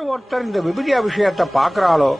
யார் ஒருத்தர் இந்த விபூதி அபிஷேகத்தை பார்க்கறாளோ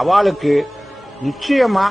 அவளுக்கு நிச்சயமா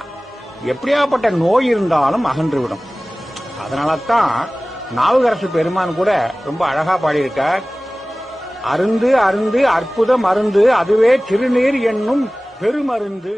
எப்படியாப்பட்ட நோய் இருந்தாலும் அகன்றுவிடும். அதனாலதான் நாவுக்கரசு பெருமான் கூட ரொம்ப அழகா பாடியிருக்கார். அருந்து அருந்து அற்புத மருந்து அதுவே திருநீர் என்னும் பெருமருந்து.